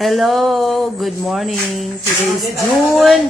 Hello, good morning. Today is June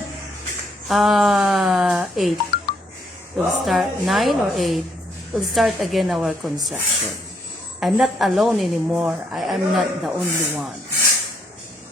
8. We'll start 9 or 8. We'll start again our construction. I'm not alone anymore. I am not the only one.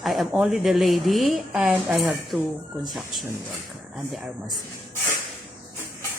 I am only the lady and I have 2 construction workers and they are Muslim.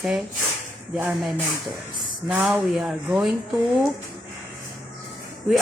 Okay? They are my mentors. Now we are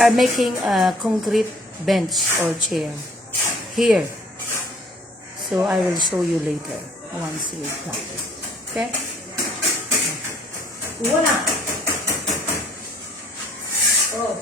making a concrete bench or chair here. So I will show you later once we done. Okay? Una. Oh.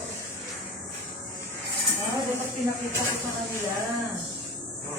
Dapat pinakita ko sa kanila.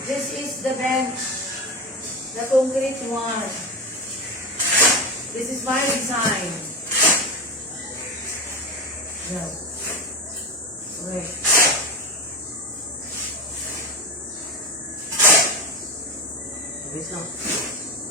This is the bench. The concrete one. This is my design. Yeah. Wait.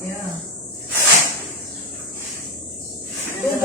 Yeah.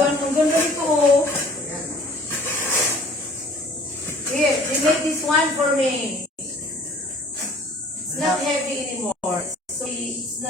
Ang ganda nito. Here, they made this one for me. It's not heavy anymore. So it's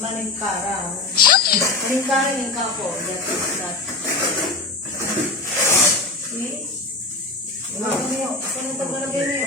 maningkara. Maningkara yung kapo. That is not. See? Ano niyo? Anong tagalagay niyo?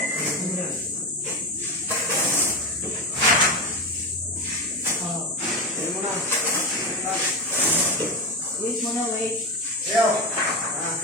Wait muna, wait. Yo,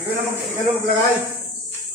ikaw na maglagay.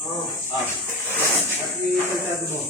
Oo. At i-tensado mo.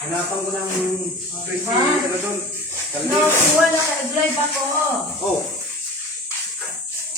Hanapan ko ng pretty ano doon. No, wala ka. Drive ako. Oh.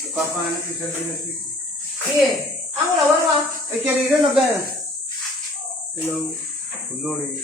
Ipapahanap yung sarili na sweet. Here. Ang lawan mo. Ay, karina na ba? Hello. Good morning.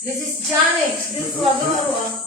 This is Johnny. This is Wagoro.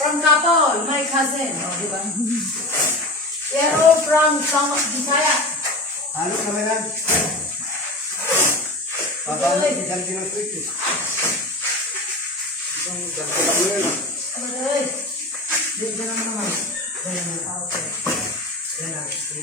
From Kapol, my cousin. Oh, di ba? They're all from Bisaya. Halo kami lang. Papahanap yung sarili ng sweet. Itong dagdag mo yun. Madali. Dito naman naman. Okay.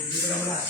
Dito naman lang.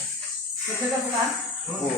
Dito ka po ka? Oo.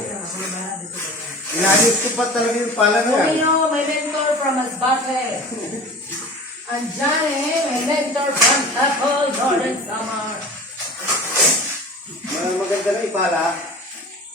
Inayos ko pa talaga yung pala na yan. Romeo, my mentor from Masbate. And Johnny, my mentor from Kapol, Northern Samar. Maganda na ipala.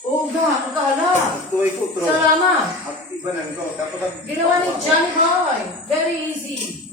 Oo nga, akala. Tuloy ko, bro. Salamat. At iba na ito. Ginawa ni Johnny Boy. Very easy.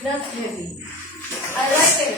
Not heavy. I like it.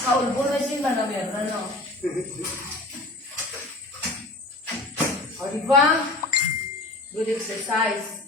Kaulbo na siya na meron, ano? O, diba? Good exercise.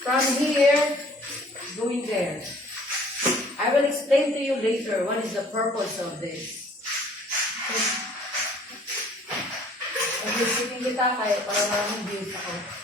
From here, going there. I will explain to you later what is the purpose of this. Mag-isipin kita kaya para maraming views ako.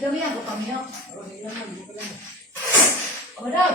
Dami ako kami ako. O, madam!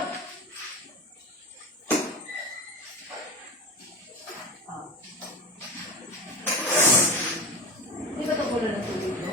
Di ba ito pula ng tubig mo?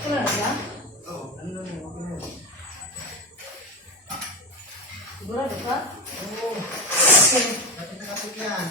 Pula na siya? Oo, ano na yun? Okay na yun. Sigurado ka? Oo. Okay. Dapat nakapit yan.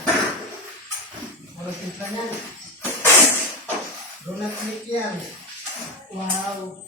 Walang timpla yan. Donut milk yan. Wow.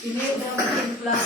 Iniyo na ang timpla.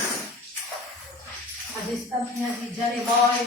Assistant niya si Johnny Boy.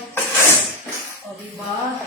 O, diba?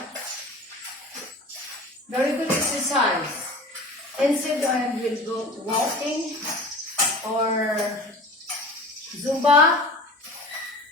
Very good exercise. Instead I will go to walking or Zumba,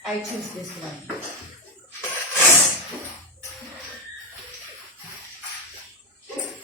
I choose this one.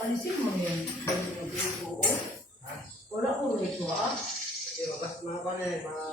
Alisin mo yun. Wala ko rito, ah. Mas mga kanin, mga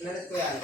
nalit ko yan.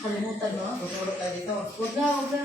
Kalimutan mo? Tutulog tayo dito. Huwag na, huwag na.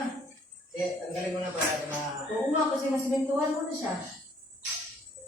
Eh, tanggalin mo na para natin Oo nga, kasi masimentuhan mo na siya.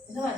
Ano man,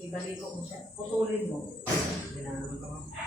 ibalik ko mo siya. Putulin mo.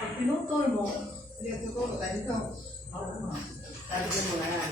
Pag pinutol mo, Hindi, tutulog tayo dito. oo nga. Tanggalin mo na yan.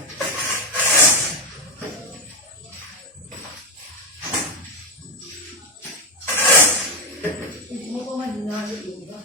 Hindi mo pa man hinahit yung iba.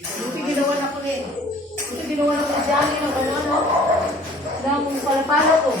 Ito ginawa na ko rin. Ito ginawa na ko ni Johnny ng ano, ng palapala ko.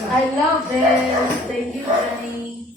I love them. Thank you, Johnny.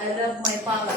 I love my pala.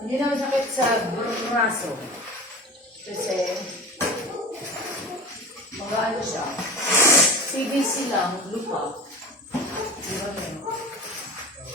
Hindi naman sakit sa braso. Kasi, mga ano siya, PVC lang, lupa. Diba yun?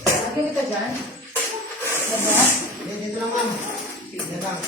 Lagyan ito dyan. Diba? Hindi, dito lang ma'am. Dito lang.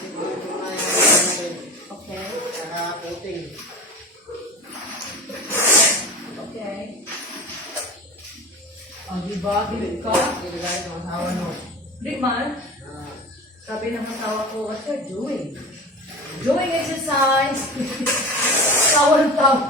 Dito na yung Okay. saka coating. Okay. Diba? Bilip ka? Ilagay ng asawa no. Di man. Sabi ng asawa ko, what you're doing? Doing exercise. Tawang-tawa.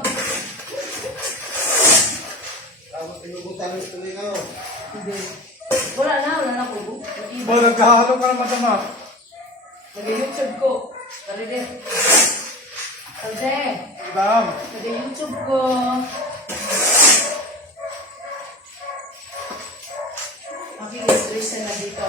Tapos pinugutan ng tuloy kayo. Hindi. Wala na po. Nagkahalo ka naman sama. Nag-YouTube ko. Karilit. Kasi, Dam. nag-YouTube ko. Electrician na dito.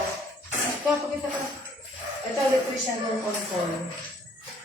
Pakita ka. Ito electrician ng Concon.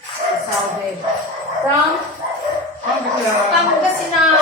Sa Saudi. From Pangasinan.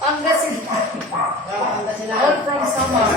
Pangasinan. All from Samar.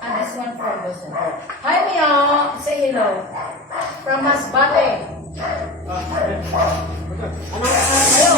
And this one from Luzon. Hi, Mia. Say hello. From Masbate. Ano?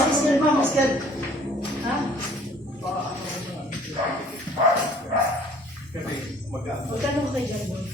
Miskel pa, miskel. Ha? Magkano mo kayo dyan, boy?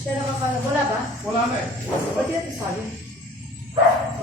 Siya nakakala. Wala ba? Wala na eh. Ba't yan isali?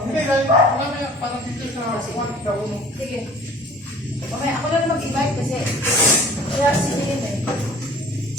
Hindi, wala na yan. Parang dito sa one, sa uno. Sige. Mamaya, ako lang mag-invite kasi kaya sinigin eh.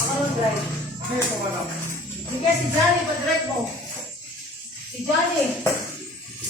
Ako lang drive. Hindi, ito ka lang. Sige, si Johnny, pag-drive mo. Si Johnny.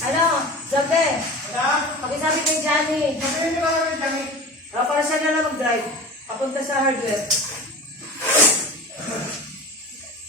Ano, Zabe. Wala? Pakisabi kay Johnny. Sabihin nyo lang rin, Johnny. Para siya na lang mag-drive. Papunta sa hardware.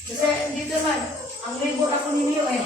Kasi dito man, ang libur ako ninyo eh.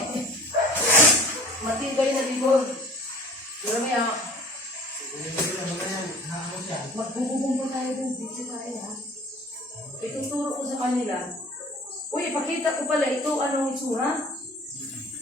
Matibay na libur. Pero may magbububong pa tayo dun. Dito tayo ha. Ituturo ko sa kanila. Uy, ipakita ko pala ito. Anong itsura?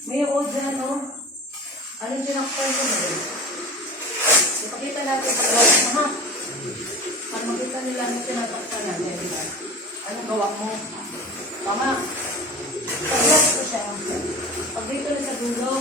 May old dyan ano. Anong tinakpan ko na? Ipakita natin pag ha? Para makita nila anong tinatakpan natin. Diba? Anong gawa mo? Tama. Pag-lock ko siya. Pag dito na sa dulo,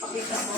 pakita mo.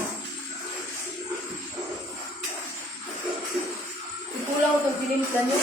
Ikulang ko itong pinilitan nyo.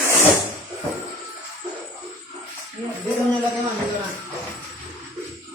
Dito nyo lagay man, dito na.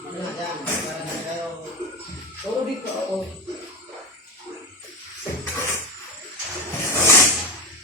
Ano na, dyan. Para na kayo. Oo, di ko. Oo.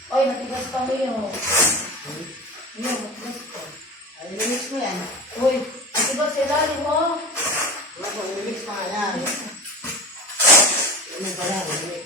Oy, matigas pa mo yun. Yun, matigas pa. Ay, remix mo yan. Uy, matigas sa ilalim mo. Wala po, remix pa nga yan. Ano pa yan, remix.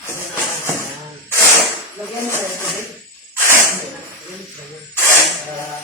Ano na, yan. Lagyan mo rin, tubig. Remix pa yan.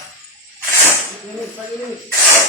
Remix, pag-remix.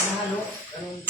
Mahalo. Anong...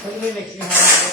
Pag-remix, mahalo.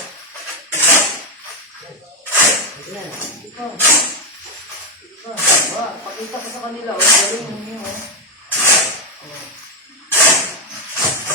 Yan. Ikaw. Ikaw. Pakita ko sa kanila. Galing mo niyo.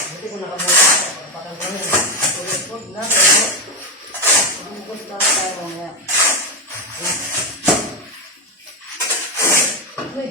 Hindi ko nakabuka. Patanggalin. Huwag na. Huwag na tayo mamaya. Uy.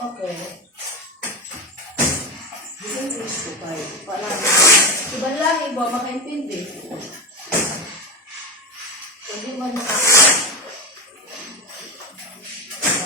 Okay. Bigyan ko ito kayo. Iba lang, iba makaintindi. Hindi man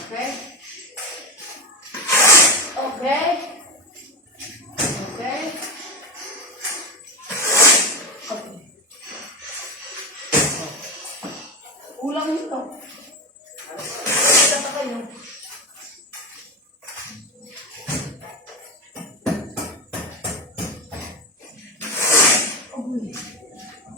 okay? Okay?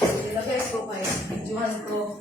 Ilagay ko kay videohan ko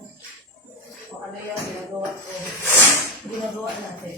kung ano yung ginagawa natin.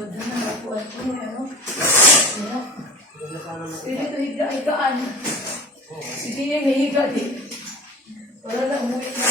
Ganda na nakuha ko yung ano. Pwede ito higa-higaan. Sige yung nahiga din. Wala na umuwi na.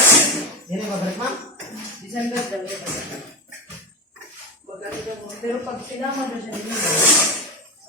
Hindi ba balik, ma'am? December daw yung maganda mo. Pero pag sinama na siya nila,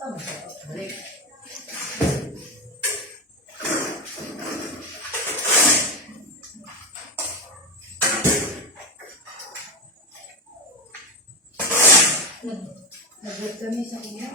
saan siya? Balik. Nag-break kami sa kanya.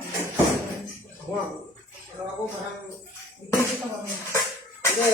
Ma'am, pero ako parang... Ito ka kami. Hindi.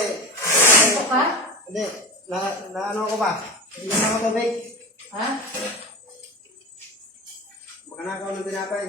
Ito ka? Hindi. Ano ko ba? Hindi na ako tubig. Ha? Makanakaw ng tinapay.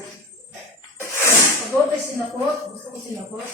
Pagod ay sinapot. Gusto ko sinapot.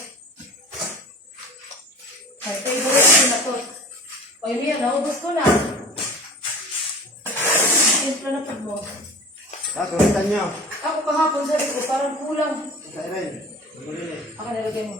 Ay, favorite sinapot. O yun yan, naubos ko na. Simple na pag mo. Tulitan nyo. Ako kahapon sabi ko, parang kulang. Sa rin. Ako nalagay mo.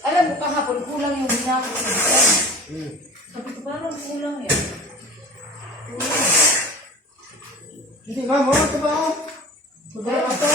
Alam mo, kahapon kulang yung hinako sa bisan. Sabi ko, parang kulang yan. Kulang. Hindi, ma'am. Ito ba ako? Kaya ako.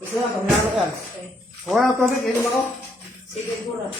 Gusto na, kaminalo ka. Okay. Kuha ng tubig, inom ako. Sige, pura.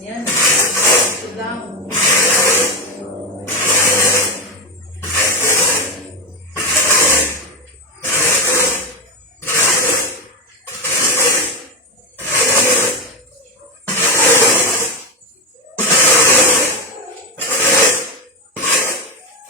Yan. Ito lang.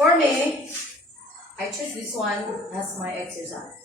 For me, I choose this one as my exercise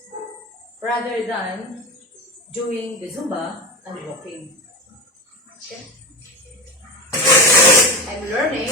rather than doing the Zumba and walking. Okay? I'm learning.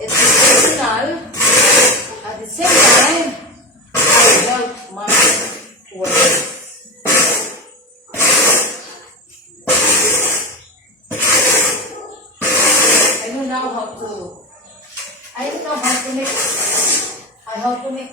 It's personal. At the same time, I help my work. I know now how to. I know how to mix. I how to mix.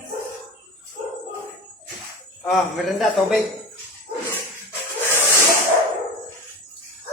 Merenda, tubig.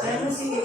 Pero sige.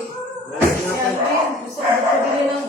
Kaya rin, gusto ko bili ng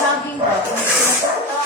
saging ba? Kung sinasakta.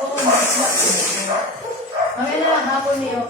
Oo, mas. Mamaya na lang hapon niyo.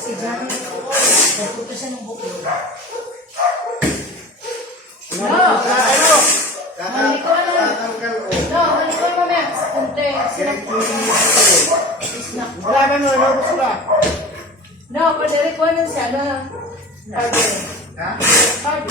Si Johnny, nagpunta siya ng buklo. No! Ano? Halikuan na. Tatanggal o. No, halikuan mamaya. Kunti. Snack. Wala ka no, ano sila? No, padarikuan lang siya na. Pardon. Ha? Pardon.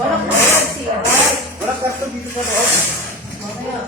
Wala ko siya. Wala karton dito sa loob. Mamaya.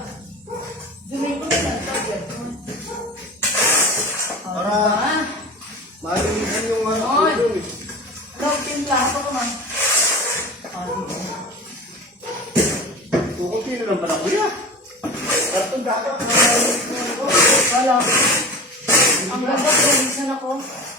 Dumin ko na lang. Para malimutan yung ano. On. No, timpla ako ko man. Kukunti na lang pala kuya. Karton dapat. Wala. Ang ganda ko, minsan ako.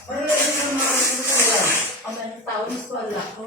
Ano na yung mga Ang mga tao, gusto wala ko.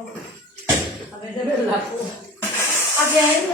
Ang ganda wala ko. Again.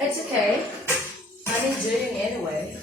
It's okay. I'm enjoying anyway.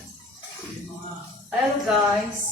Hello guys.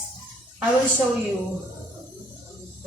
I will show you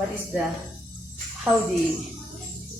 what is how the,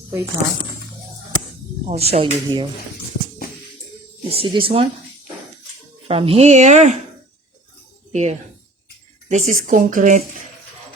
wait huh? I'll show you here. You see this one? From here. This is concrete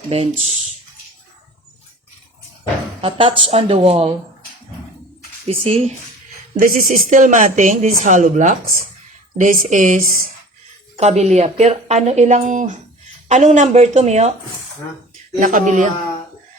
bench. Attached on the wall. You see? This is steel matting. This is hollow blocks. This is kabilya. Pero anong number to, Mio? Ha? Nakabili.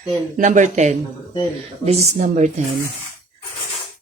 10. Number 10. Number 10. This is number 10.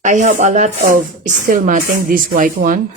I have a lot of steel matting, this white one.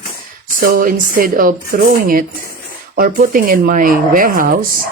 So instead of throwing it or putting in my warehouse,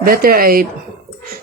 better I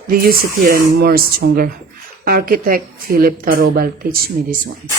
reuse it here and more stronger. Architect Philip Tarobal teach me this one.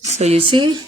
So you see,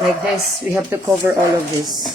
like this, we have to cover all of this.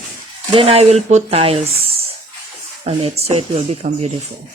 Then I will put tiles on it so it will become beautiful.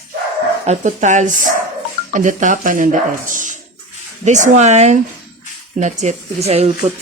I'll put tiles on the top and on the edge. This one, not yet, because I will put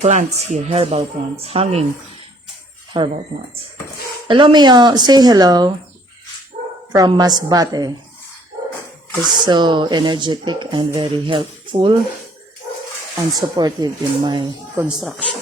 plants here, herbal plants, hanging herbal plants. Hello, Mio. Say hello from Masbate. It's so energetic and very helpful and supportive in my construction.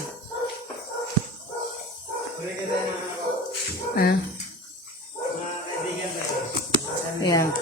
Yeah.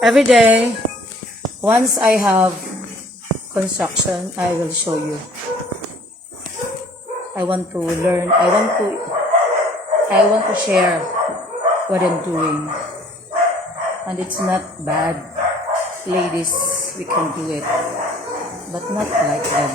Every day, once I have construction, I will show you. I want to learn. I want to share what I'm doing. And it's not bad. Ladies, we can do it. But not like them.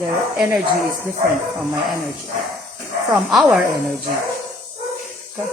Their energy is different from my energy. From our energy. Okay?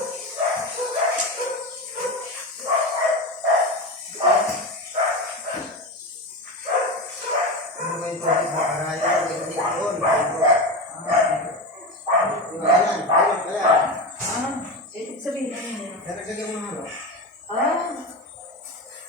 Sabihin namin yun.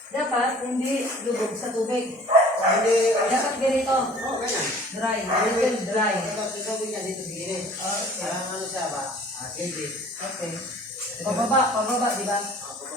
Dapat hindi lubog sa tubig. Dapat ganito. Dry. Little dry. Okay. Pababa, di ba?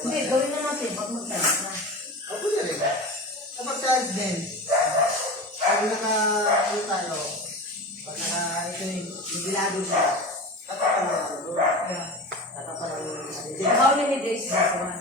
Hindi, gawin na natin pag mag-charge na. Kapag charge din, pag naka-ano tayo, pag ito yung bilado siya, tatapan na ako doon. Tatapan na yung How many days this one?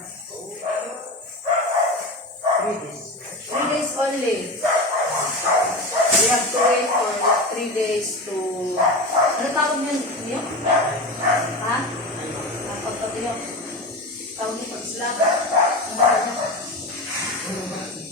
3 days. 3 days only. We have to wait for 3 days to... Ano tawag niyan? Niyo? Ha? Pagpatuyo. Tawag niyo pag-slap. Ano tawag niya?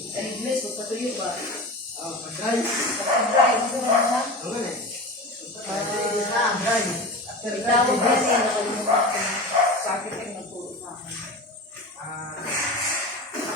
Sa English, pagpatuyo ba? Pag-dry. Pag-dry. Ano ba naman? Ano nga eh? Dry. Itawag yan eh. Nakalimutan ko. Sa architect nagturo sa akin.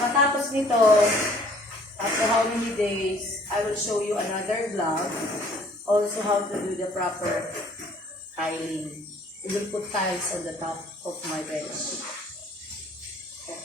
Matapos nito, after how many days, I will show you another vlog. Also how to do the proper tiling. We will put tiles on the top of my bench. Okay.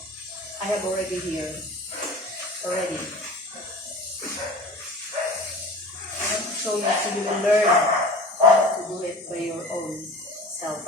I have already here. Already. I want to show you so you will learn how to do it by your own self.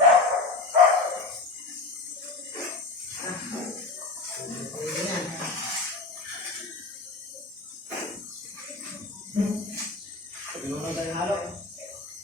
Tulungan tayo halo.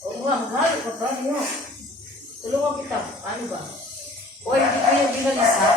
Oo nga, maghalo ka pa niyo. Tulungan kita. Ano ba? O, hindi ko yung ginalisa.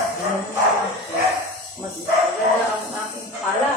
Mas maganda ang aking pala.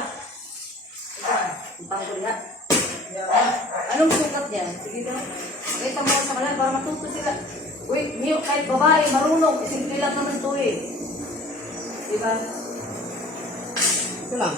Ito, ang panggulihat. Anong sukat niya? Sige daw. Kita mo sa kanila para matuto sila. Uy, niyo, kahit babae, marunong. Simple lang naman ito eh. Diba? Ito lang.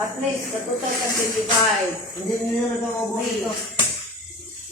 At least, the 2025. Hindi nyo na ito ito.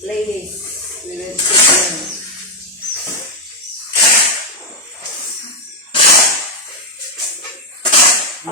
Ladies, we will sit down.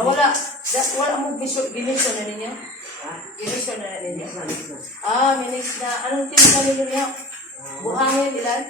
Wala. Wala mo ginisyon na ninyo? Ginisyon na ninyo? Minis na. Anong tinta ninyo niyo? Buhangin ilan?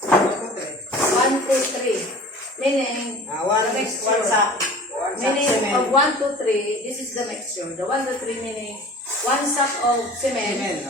1, 2, 3. Meaning, the mixture. Meaning, of 1 to 3, this is the mixture. The 1 to 3 meaning, 1 sack of cement.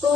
2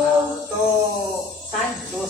sand. 2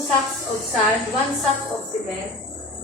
sacks of sand, 1 sack of cement,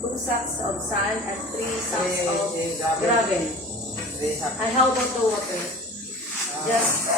2 sacks of sand, and 3 sacks of gravel. And how about the water? Just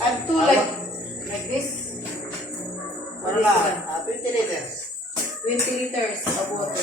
and 2 like this. Ano lang? 20 liters. 20 liters of water.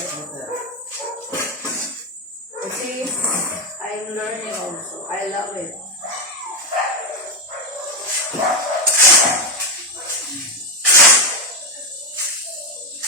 You see, I'm learning also. I love it.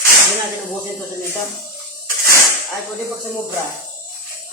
Hindi natin ubusin ito sa nito. Ay, pwede pag sumubra.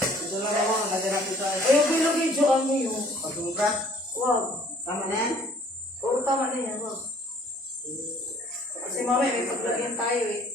Ito lang ako, nagirap ito. Bilog video ano yung... Pag sumubra, Wag. tama na yan. Oo, tama na yan. Wag. Kasi mamaya may paglagyan tayo eh.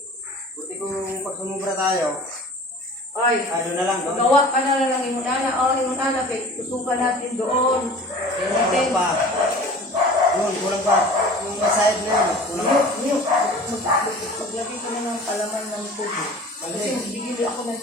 Buti kung pag sumubra tayo, Ay, ano na lang doon. gawa ka na lang imunana. Imunana. Tutukan natin doon. Kulang pa. Yun, kulang pa. Yung masayad na yun. Kulang pa. Niyok. Paglagay ka na ng palaman ng tubig.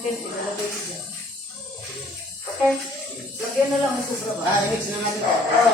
chicken, ilalagay ko dyan. Okay? Lagyan na lang ang sobra ba? I-mix na natin ito. Oo.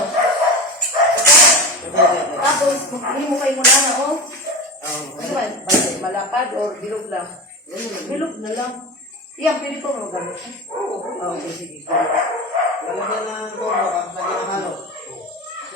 Okay. Tapos, hinimukay mo na na, oh. Okay. Ano ba? Malapad or bilog lang? Bilog na lang. Yan, pinito mo gamit. Oo. Okay, sige. Lalagyan ng tono, tapos lagyan ng halo.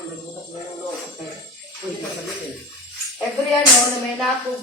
Nagbutas na yung loob. Okay. Pwede ka sabihin. Every ano, na may nakog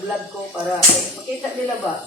vlog ko para makita nila ba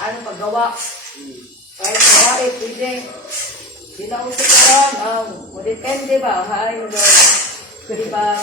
paano paggawa. Kahit gawa pwede. Hindi na uso ka lang. Depende ba? Hay, pwede ba?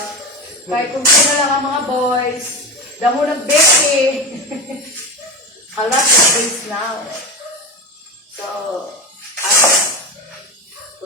Kahit kung sino lang ang mga boys, damo nag-bake eh. A lot of things now. So,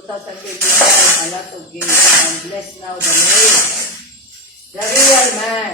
2025, a lot of games. I'm blessed now, the real man.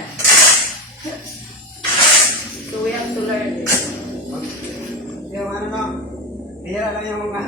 So we have to learn this. Yung ano no, bihira lang yung mga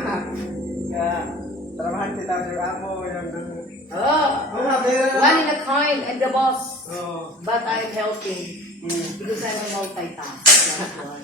trabahan kita yung amo, yung Oh, mga bihira one lang. in a kind and the boss. Oo. But I'm helping because I'm a multitask. That's why.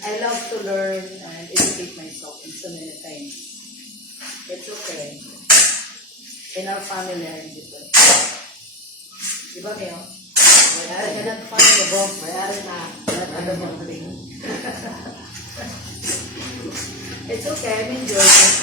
I love to learn and educate myself in so many things. It's okay. In our family, I'm different. Diba, Mio? I cannot find the boss. Mayari na. Ano mo rin? It's okay, I'm enjoying it.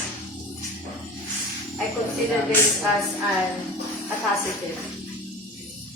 I consider this as a positive.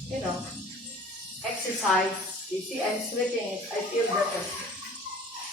You know, exercise. You see, I'm sweating. I feel better.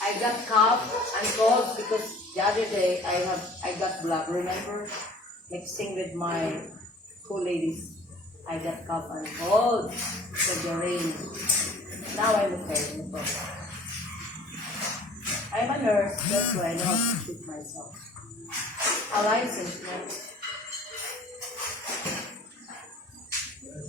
I got cough and cold because the other day I got blood. Remember, mixing with my two ladies. I got cough and cold because the rain. Now I'm okay. I'm a nurse, that's why I know how to treat myself. A license, no?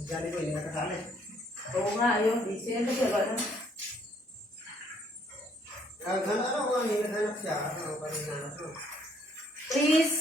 Jadi ko, hindi nakasali. Oo nga, ayun, busy. Ano ba na? Ano ko, hindi naghanap siya. Ano, parang nahanap ko. Please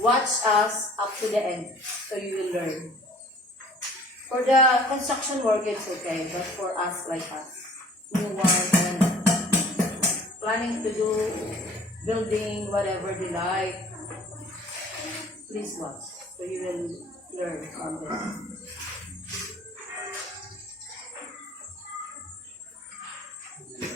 watch us up to the end so you will learn. For the construction work, it's okay, but for us like us, new one and planning to do building, whatever they like, please watch so you will learn from this.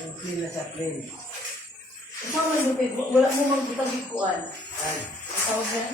Yung clean na siya, clean. Ikaw man lupit, wala mo magbutang-bikuan. Ay, Ang tawag yan?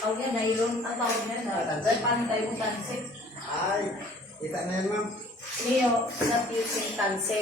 Tawag yan, nylon. Ang tawag yan, pantay mo tanse. ay, kita na yan, ma'am. Niyo, not using tanse.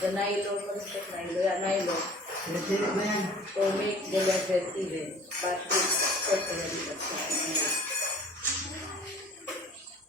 The nylon, construct nylon, yeah, nylon. Silip-silip na yan. To make the level even. But it's certainly that's not nylon.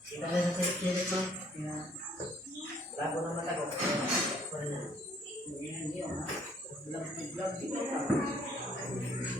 Kita na sa silip-silip, ma'am. Yeah. Labo na mata ko. Yan yun, ha? Vlog, dito lang.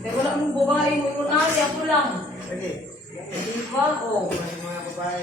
Pero wala mong babae mo ito na, ako lang. Sige. Hindi ba? O, Yung mga babae.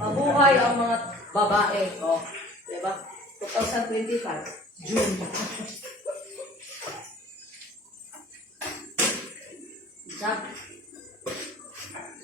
mabuhay ang mga babae. O, diba? 2025. June. Jack.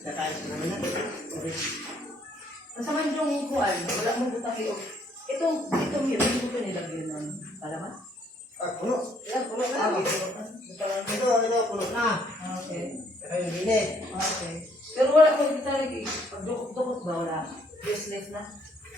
Kita tayo sa namin na. Masama yung kuwan, wala mong butang iyo. Itong yun, hindi ko ito nilagyan ng palaman. Ah, puno. Yan, pulo na. Ito, puno na. Okay. Ito yung bili. Okay. Pero wala ko dito talaga eh. Pag dukot-dukot ba wala? Useless na.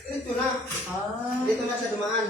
Dito na. Dito na sa dumaan.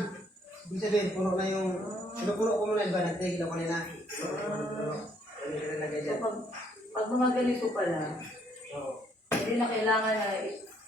Ibig sabihin, puno na yung... Pinupuno ko muna yung ba? Nagtigil ako kanina. Ano yung nilagay So dyan? pag mga ganito pala, Oo. hindi na kailangan na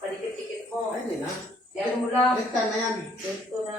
padikit-dikit mo. Ay, hindi na. Yan mo lang. Direkta na yan. Dito na.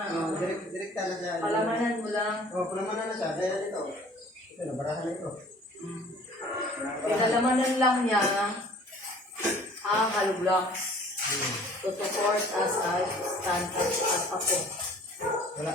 Direkta na siya. Palamanan mo lang. Palamanan na siya. Dahil dito. Ito, nabarasan na ito. Pinalamanan lang niya ang hollow blocks to support as a stand as ako. Wala.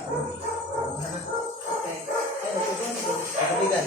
Okay. Ayun, ito. Kapigan.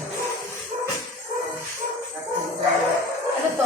Ano to?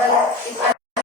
Well, if I